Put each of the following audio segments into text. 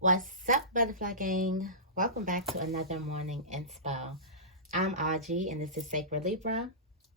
What's up, Butterfly Gang? Welcome back to another morning inspo. I'm Auji, and this is Sacred Libra,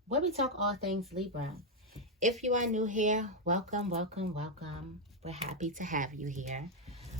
where we talk all things Libra. If you are new here, welcome, welcome, welcome. We're happy to have you here.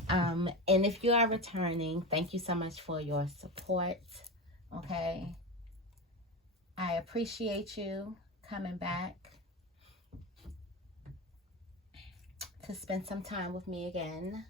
And if you are returning, thank you so much for your support. Okay, I appreciate you coming back to spend some time with me again.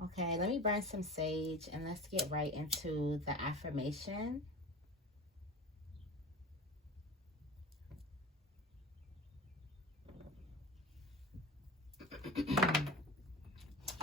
Okay, let me burn some sage and let's get right into the affirmation.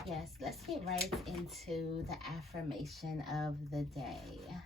Yes, let's get right into the affirmation of the day.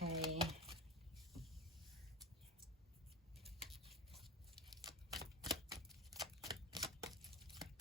Okay.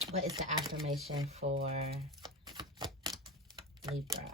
What is the affirmation for Libra?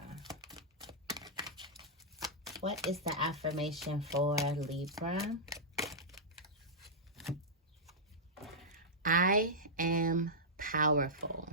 What is the affirmation for Libra? I am powerful.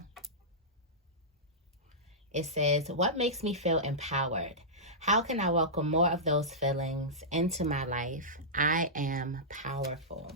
It says, what makes me feel empowered? How can I welcome more of those feelings into my life? I am powerful.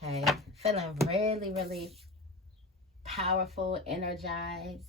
Okay, feeling really, really powerful, energized.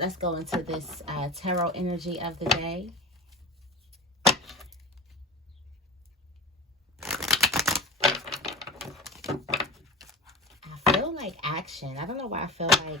Let's go into this tarot energy of the day. I feel like action. I don't know why I feel like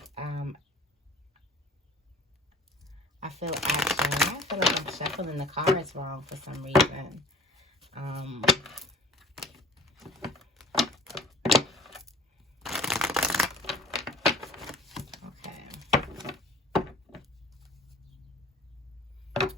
I feel action. I feel like I'm shuffling the cards wrong for some reason.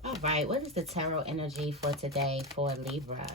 All right, what is the tarot energy for today for Libra?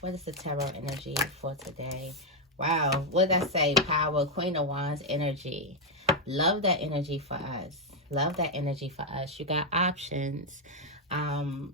What is the tarot energy for today? Wow, what did I say? Power, Queen of Wands energy. Love that energy for us. Love that energy for us. You got options.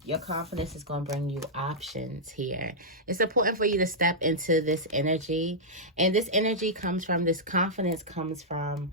Your confidence is going to bring you options here. It's important for you to step into this energy. And this energy comes from, this confidence comes from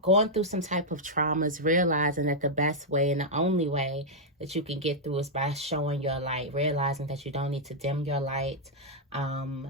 going through some type of traumas, realizing that the best way and the only way that you can get through is by showing your light, realizing that you don't need to dim your light,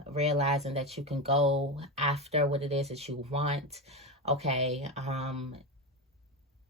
realizing that you can go after what it is that you want. Okay,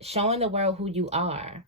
showing the world who you are.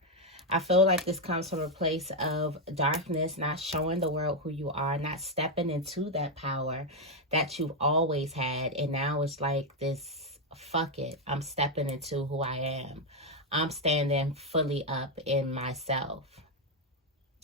I feel like this comes from a place of darkness, not showing the world who you are, not stepping into that power that you've always had. And now it's like this, fuck it, I'm stepping into who I am. I'm standing fully up in myself.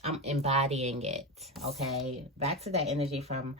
I'm embodying it, okay? Back to that energy from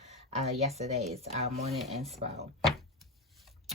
yesterday's morning inspo.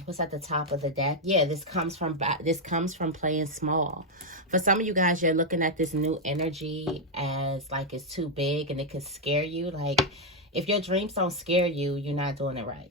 What's at the top of the deck? Yeah, this comes from playing small. For some of you guys, you're looking at this new energy as like it's too big and it could scare you. Like, if your dreams don't scare you, you're not doing it right.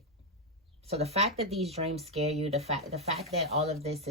So the fact that these dreams scare you, the fact that all of this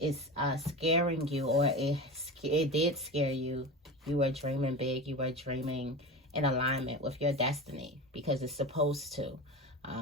is scaring you, or it did scare you, you were dreaming big. You were dreaming in alignment with your destiny, because it's supposed to.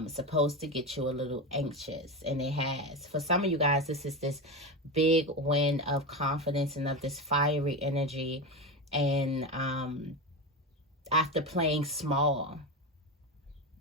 It's supposed to get you a little anxious, and it has. For some of you guys, this is this big wind of confidence and of this fiery energy. And after playing small,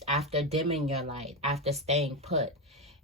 after dimming your light, after staying put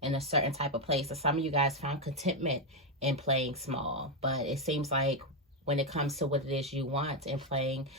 in a certain type of place, so some of you guys found contentment in playing small. But it seems like when it comes to what it is you want and playing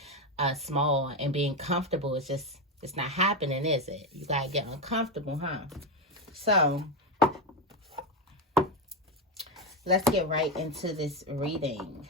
small and being comfortable, it's not happening, is it? You gotta get uncomfortable, huh? So let's get right into this reading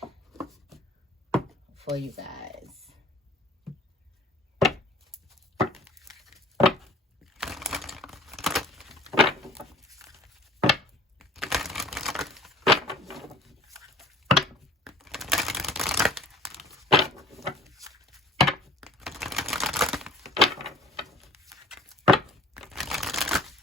for you guys.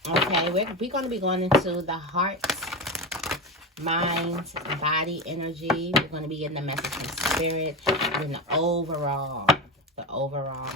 Okay, we're going to be going into the heart mind, body energy. We're going to be getting the message from spirit, and then the overall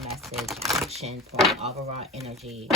message, action point, overall energy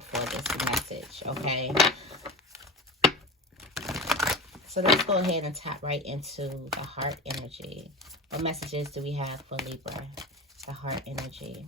for this message, okay? So let's go ahead and tap right into the heart energy. What messages do we have for Libra? The heart energy.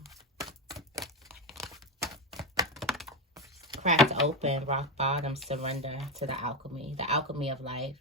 Cracked open, rock bottom, surrender to the alchemy of life.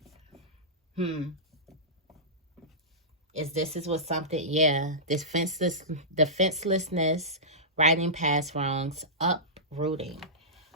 This is what something, yeah, defenselessness, righting past wrongs, uprooting,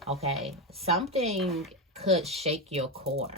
okay? Something could shake your core.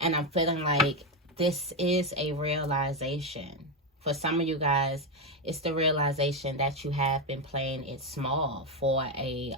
And I'm feeling like this is a realization. For some of you guys, it's the realization that you have been playing it small for a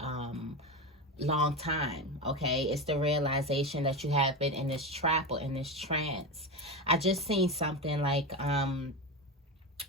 long time, okay? It's the realization that you have been in this trap or in this trance. I just seen something like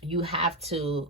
you have to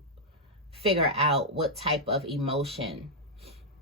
figure out what type of emotion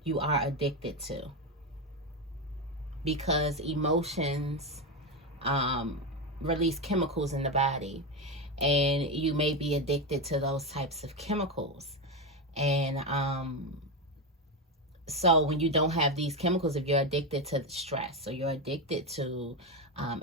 you are addicted to, because emotions release chemicals in the body, and you may be addicted to those types of chemicals. And so when you don't have these chemicals, if you're addicted to stress, or you're addicted to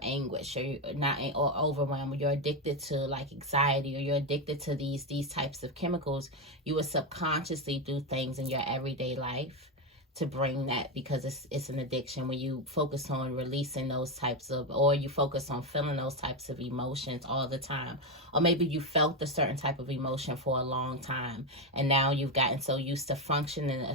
anguish, or you're not, or overwhelm, or you're addicted to like anxiety, or you're addicted to these types of chemicals, you will subconsciously do things in your everyday life to bring that, because it's an addiction. When you focus on releasing those types of, or you focus on feeling those types of emotions all the time, or maybe you felt a certain type of emotion for a long time, and now you've gotten so used to functioning a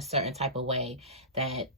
certain type of way that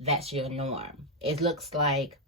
that's your norm. It looks like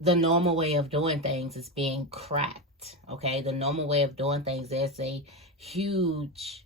the normal way of doing things is being cracked, okay? The normal way of doing things, there's a huge,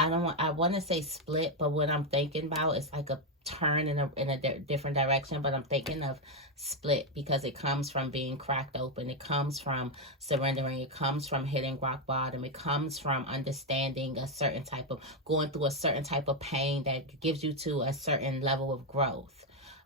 I want to say split, but what I'm thinking about is like a turn in a different direction, but I'm thinking of split because it comes from being cracked open. It comes from surrendering. It comes from hitting rock bottom. It comes from understanding a certain type of, going through a certain type of pain that gives you to a certain level of growth.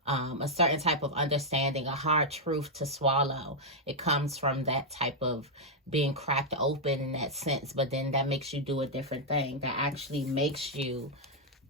A certain type of understanding, a hard truth to swallow. It comes from that type of being cracked open in that sense, but then that makes you do a different thing. That actually makes you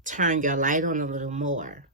turn your light on a little more.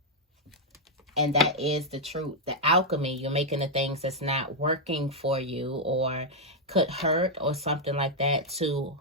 And that is the truth. The alchemy, you're making the things that's not working for you or could hurt or something like that to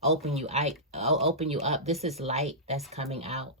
open you up. This is light that's coming out.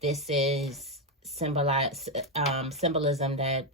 This is symbolism that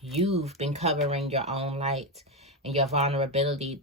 you've been covering your own light, and your vulnerability,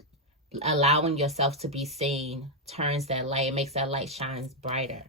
allowing yourself to be seen, turns that light. It makes that light shine brighter.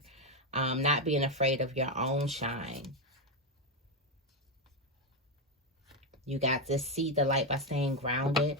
Not being afraid of your own shine. You got to see the light by staying grounded.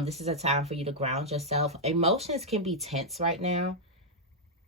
This is a time for you to ground yourself. Emotions can be tense right now.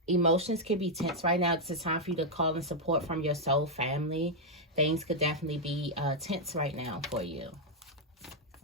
It's a time for you to call in support from your soul family. Things could definitely be tense right now for you.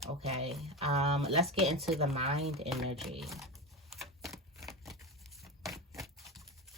Okay. Let's get into the mind energy.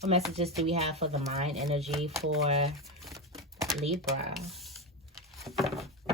What messages do we have for the mind energy for Libra?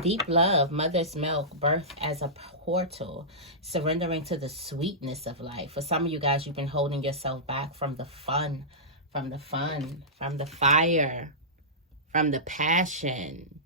Deep love, mother's milk, birth as a portal, surrendering to the sweetness of life. For some of you guys, you've been holding yourself back from the fun, from the fire, from the passion.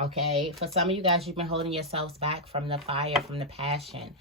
Okay? For some of you guys, you've been holding yourselves back from the fire, from the passion.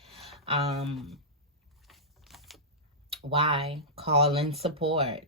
Why? Call in support.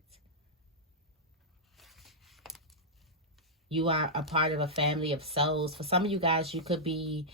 You are a part of a family of souls. For some of you guys, you could be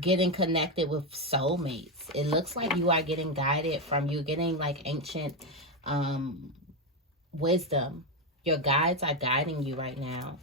getting connected with soulmates. It looks like you are getting guided from, you're getting like ancient wisdom. Your guides are guiding you right now.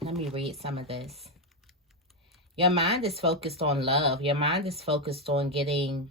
Let me read some of this. Your mind is focused on love. Your mind is focused on getting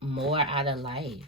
more out of life.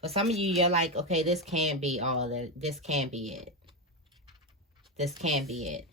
For some of you, you're like, okay, this can't be all that. This can't be it. This can be it.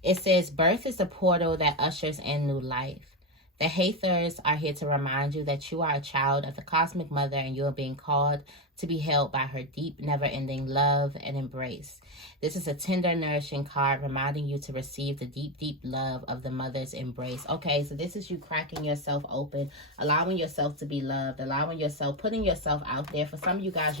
It says, birth is the portal that ushers in new life. The Hathors are here to remind you that you are a child of the cosmic mother and you are being called to be held by her deep, never-ending love and embrace. This is a tender, nourishing card reminding you to receive the deep, deep love of the mother's embrace. Okay, so this is you cracking yourself open, allowing yourself to be loved, allowing yourself, putting yourself out there. For some of you guys,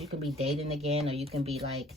you can be dating again, or you can be like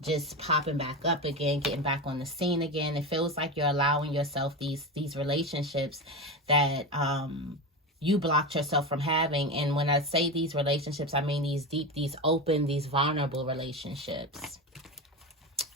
just popping back up again, getting back on the scene again. It feels like you're allowing yourself these relationships that you blocked yourself from having. And when I say these relationships, I mean these deep, these open, these vulnerable relationships.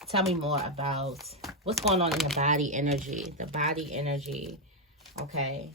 Tell me more about what's going on in the body energy. The body energy. Okay.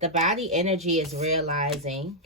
The body energy is realizing.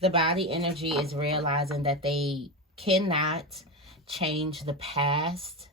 The body energy is realizing that they cannot change the past.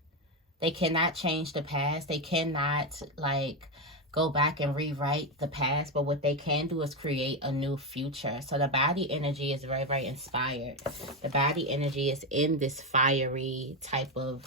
They cannot change the past. They cannot, like, go back and rewrite the past. But what they can do is create a new future. So the body energy is very, very inspired. The body energy is in this fiery type of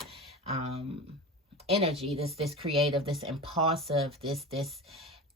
energy. This creative, this impulsive, this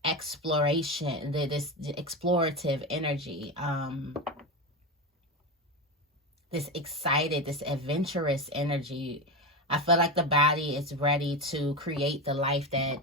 exploration, this explorative energy. This excited, this adventurous energy. I feel like the body is ready to create the life that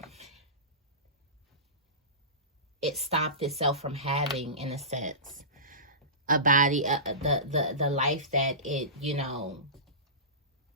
it stopped itself from having, in a sense. A body, the life that it, you know,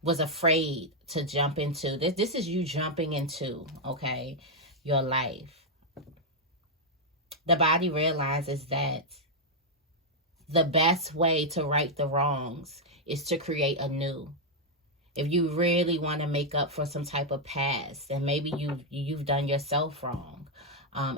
was afraid to jump into. This is you jumping into, okay, your life. The body realizes that the best way to right the wrongs is to create a new. If you really want to make up for some type of past, and maybe you've done yourself wrong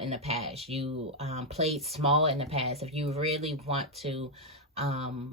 in the past, you played small in the past. If you really want to,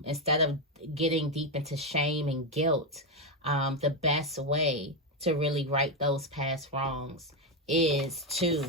instead of getting deep into shame and guilt, the best way to really right those past wrongs is to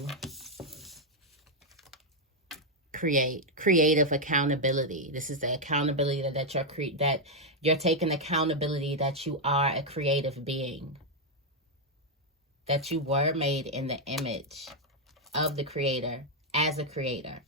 create creative accountability. This is the accountability that you're taking accountability that you are a creative being, that you were made in the image of the creator as a creator,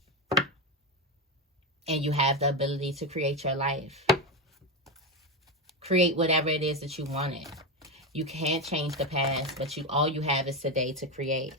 and you have the ability to create your life, create whatever it is that you wanted. You can't change the past, but all you have is today to create.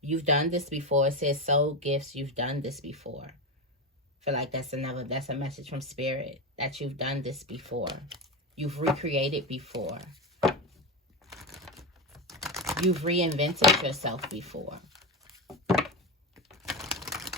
You've done this before. It says soul gifts. You've done this before. I feel like that's a message from spirit, that you've done this before. You've recreated before. You've reinvented yourself before.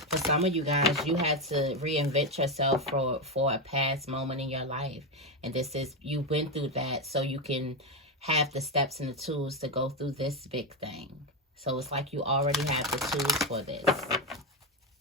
For some of you guys, you had to reinvent yourself for a past moment in your life. And this is, you went through that so you can have the steps and the tools to go through this big thing. So it's like you already have the tools for this.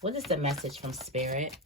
What is the message from spirit?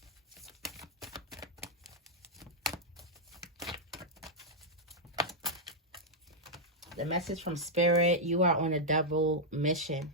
The message from spirit, you are on a double mission.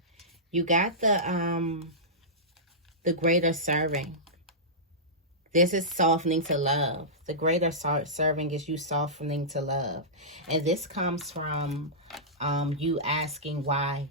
You got the greater serving. This is softening to love. The greater serving is you softening to love. And this comes from you asking why.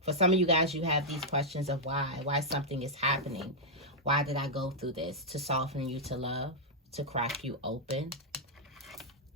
For some of you guys, you have these questions of why something is happening. Why did I go through this? To soften you to love, to crack you open,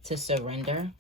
to surrender.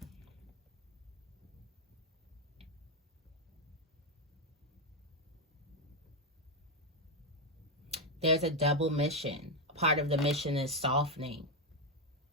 There's a double mission. Part of the mission is softening.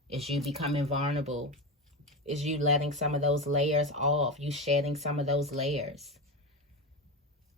Is you becoming vulnerable. Is you letting some of those layers off. You shedding some of those layers.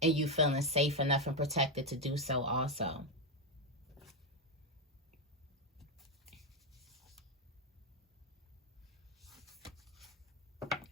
And you feeling safe enough and protected to do so also.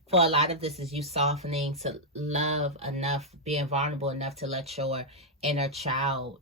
For a lot of this is you softening to love enough, being vulnerable enough to let your inner child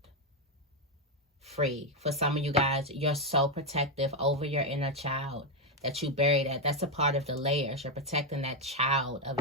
free. For some of you guys, you're so protective over your inner child that you bury that. That's a part of the layers. You're protecting that child of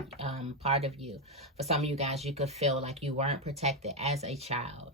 part of you. For some of you guys, you could feel like you weren't protected as a child.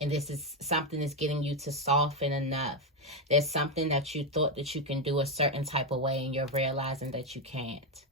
And this is something that's getting you to soften enough. There's something that you thought that you can do a certain type of way and you're realizing that you can't.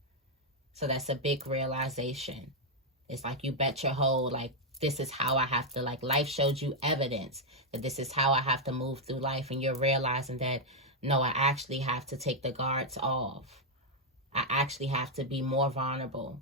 So that's a big realization. It's like you bet your whole, like, this is how I have to, like, life showed you evidence that this is how I have to move through life. And you're realizing that, no, I actually have to take the guards off. I actually have to be more vulnerable.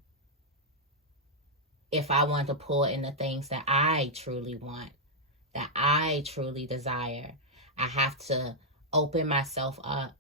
If I want to pull in the things that I truly want, that I truly desire, I have to open myself up.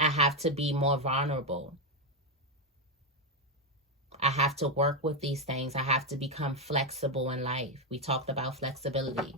I have to be more vulnerable. I have to work with these things. I have to become flexible in life. We talked about flexibility.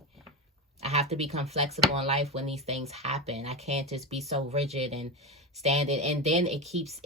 I have to become flexible in life when these things happen. I can't just be so rigid and stand it. And then it keeps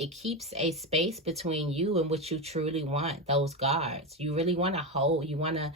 a space between you and what you truly want, those guards. You really want to hold, you want to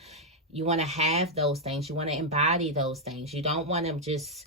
have those things. You want to embody those things. You don't want them just,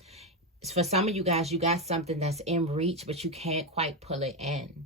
for some of you guys, you got something that's in reach, but you can't quite pull it in.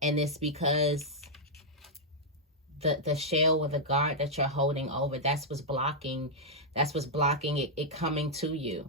And it's because the shell or the guard that you're holding over, that's what's blocking it coming to you.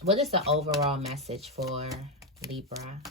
What is the overall message for Libra?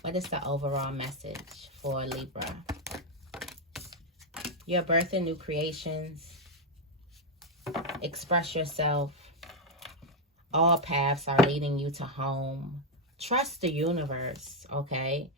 What is the overall message for Libra? You're birthing new creations. Express yourself. All paths are leading you to home. Trust the universe, okay?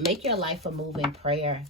Make your life a moving prayer.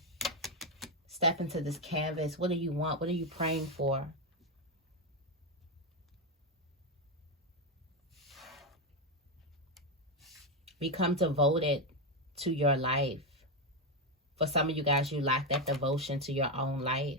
Step into this canvas. What do you want? What are you praying for? Become devoted to your life. For some of you guys, you lack that devotion to your own life.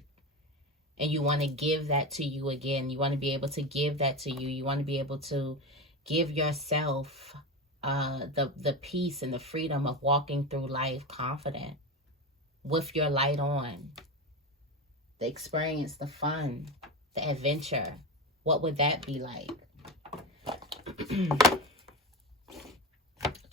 And you want to give that to you again. You want to be able to give that to you. You want to be able to give yourself the peace and the freedom of walking through life confident, with your light on. The experience, the fun, the adventure. What would that be like?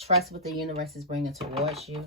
Trust what the universe is bringing towards you.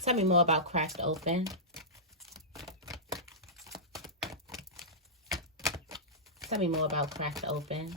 Tell me more about Cracked Open. Tell me more about Cracked Open.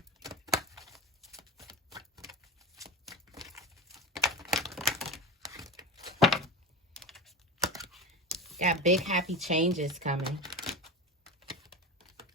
Got big happy changes coming.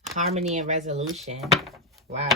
Harmony and resolution. Wow.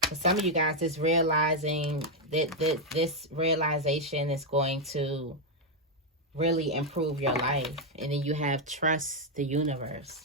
For some of you guys, it's realizing that this realization is going to really improve your life. And then you have trust the universe.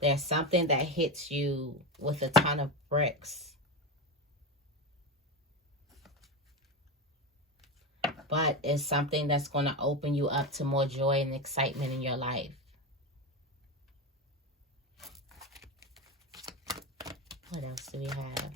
There's something that hits you with a ton of bricks. But it's something that's going to open you up to more joy and excitement in your life. What else do we have?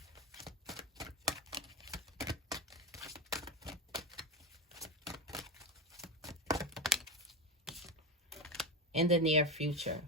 In the near future.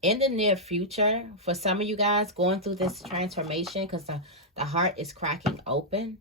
In the near future, for some of you guys going through this transformation, because the heart is cracking open.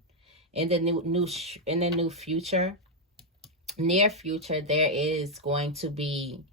In the new future, near future, there is going to be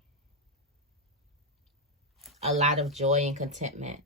a lot of joy and contentment.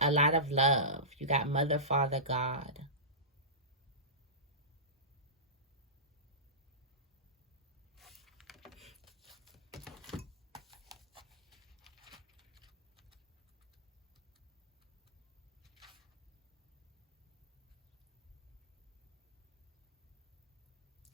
A lot of love. You got Mother, Father, God.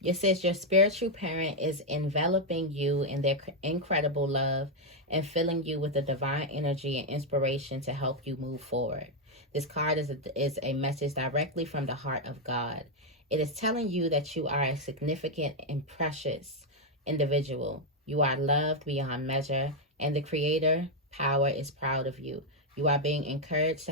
It says your spiritual parent is enveloping you in their incredible love and filling you with the divine energy and inspiration to help you move forward. This card is a message directly from the heart of God. It is telling you that you are a significant and precious individual. You are loved beyond measure, and the Creator power is proud of you. You are being encouraged to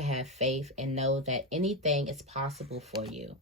have faith and know that anything is possible for you.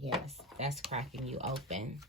Yes, that's cracking you open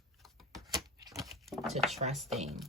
to trusting.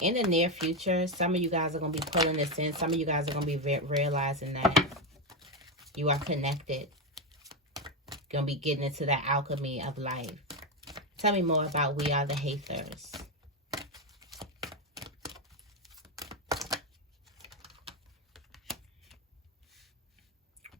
In the near future, some of you guys are going to be pulling this in. Some of you guys are going to be realizing that you are connected. Going to be getting into that alchemy of life. Tell me more about We Are the Hathers.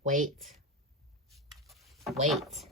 Wait. Wait.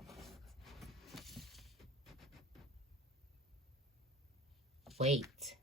Wait.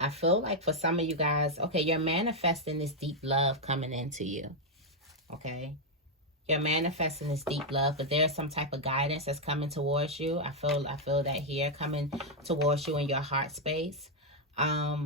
I feel like for some of you guys, okay, you're manifesting this deep love coming into you. Okay? You're manifesting this deep love, but there's some type of guidance that's coming towards you. I feel that here coming towards you in your heart space. I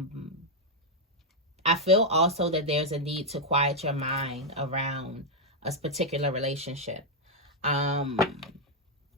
feel also that there's a need to quiet your mind around a particular relationship.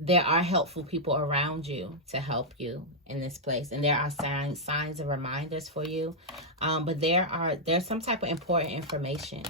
There are helpful people around you to help you in this place, and there are signs and reminders for you. But there's some type of important information.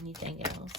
Anything else?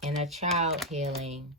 Inner child healing.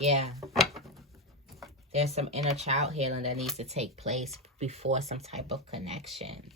Yeah. There's some inner child healing that needs to take place before some type of connection.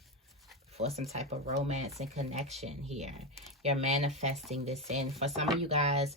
For some type of romance and connection here. You're manifesting this in. For some of you guys,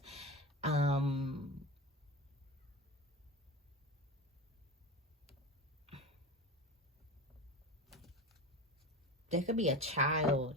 there could be a child.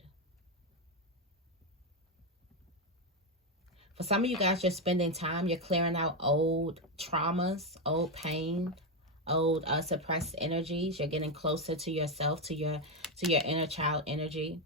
For some of you guys, you're spending time, you're clearing out old traumas, old pain, old suppressed energies. You're getting closer to yourself, to your inner child energy.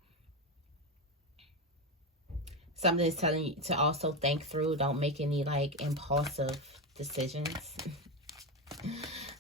Something is telling you to also think through. Don't make any like impulsive decisions.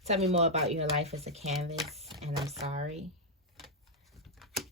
Tell me more about your life as a canvas. And I'm sorry.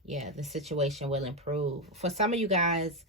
Yeah, the situation will improve. For some of you guys,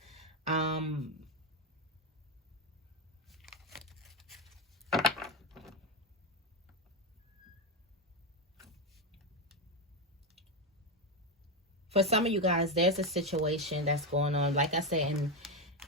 there's a situation that's going on. Like I said, and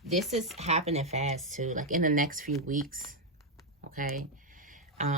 this is happening fast too. Like in the next few weeks, okay?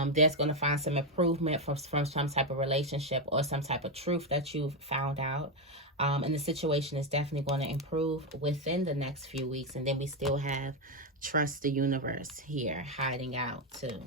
There's going to find some improvement from some type of relationship or some type of truth that you've found out. And the situation is definitely going to improve within the next few weeks. And then we still have trust the universe here hiding out too.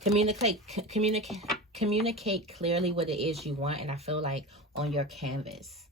Communicate clearly what it is you want. And I feel like on your canvas,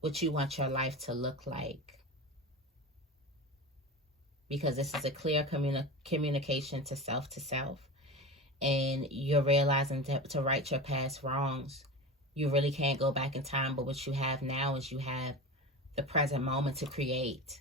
what you want your life to look like. Because this is a clear communication to self. And you're realizing to right your past wrongs. You really can't go back in time. But what you have now is you have the present moment to create.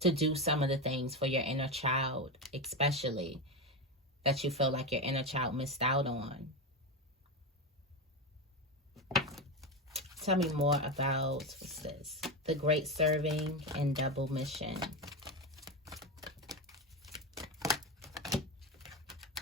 To do some of the things for your inner child. Especially that you feel like your inner child missed out on. Tell me more about, what's this? The Great Serving and Double Mission.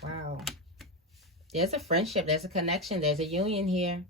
Wow. There's a friendship. There's a connection. There's a union here.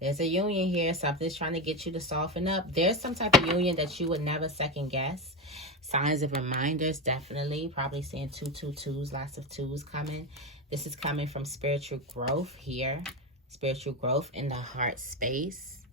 There's a union here. Something's trying to get you to soften up. There's some type of union that you would never second guess. Signs of reminders, definitely. Probably seeing 222s, lots of twos coming. This is coming from spiritual growth here. Spiritual growth in the heart space.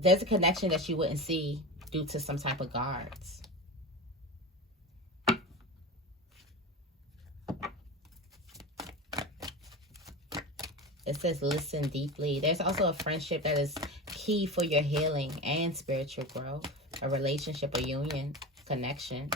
There's a connection that you wouldn't see due to some type of guards. It says listen deeply. There's also a friendship that is key for your healing and spiritual growth. A relationship, a union, connection.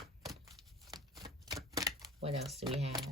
What else do we have?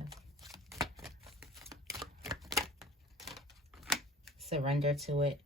Surrender to it.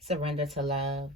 Surrender to love.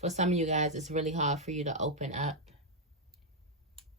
For some of you guys, it's really hard for you to open up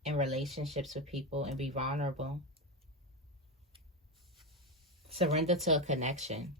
in relationships with people and be vulnerable. Surrender to a connection.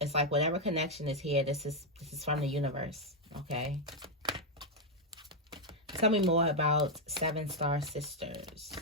It's like whatever connection is here, this is from the universe, okay? Tell me more about 7-star sisters.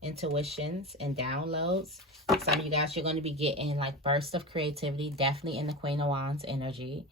Intuitions and downloads. Some of you guys, you're going to be getting like bursts of creativity, definitely in the Queen of Wands energy.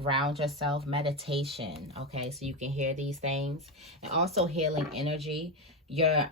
Ground yourself, meditation, okay, so you can hear these things. And also healing energy. Your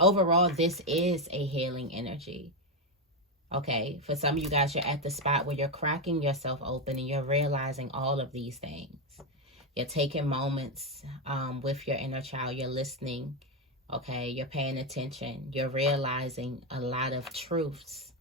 overall, this is a healing energy. Okay, for some of you guys, you're at the spot where you're cracking yourself open and you're realizing all of these things. You're taking moments with your inner child. You're listening, okay? You're paying attention. You're realizing a lot of truths.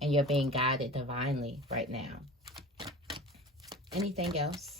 And you're being guided divinely right now. Anything else?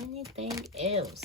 Anything else?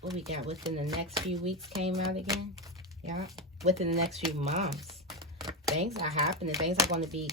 What we got within the next few weeks came out again? Yeah. Within the next few months. Things are happening. Things are going to be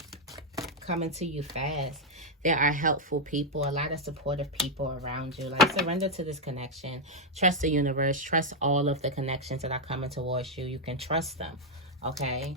coming to you fast. There are helpful people, a lot of supportive people around you. Like, surrender to this connection. Trust the universe. Trust all of the connections that are coming towards you. You can trust them. Okay?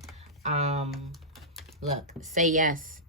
Look, say yes.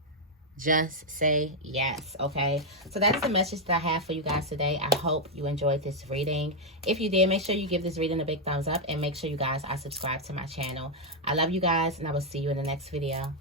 Just say yes, okay? So that's the message that I have for you guys today. I hope you enjoyed this reading. If you did, make sure you give this reading a big thumbs up and make sure you guys are subscribed to my channel. I love you guys, and I will see you in the next video.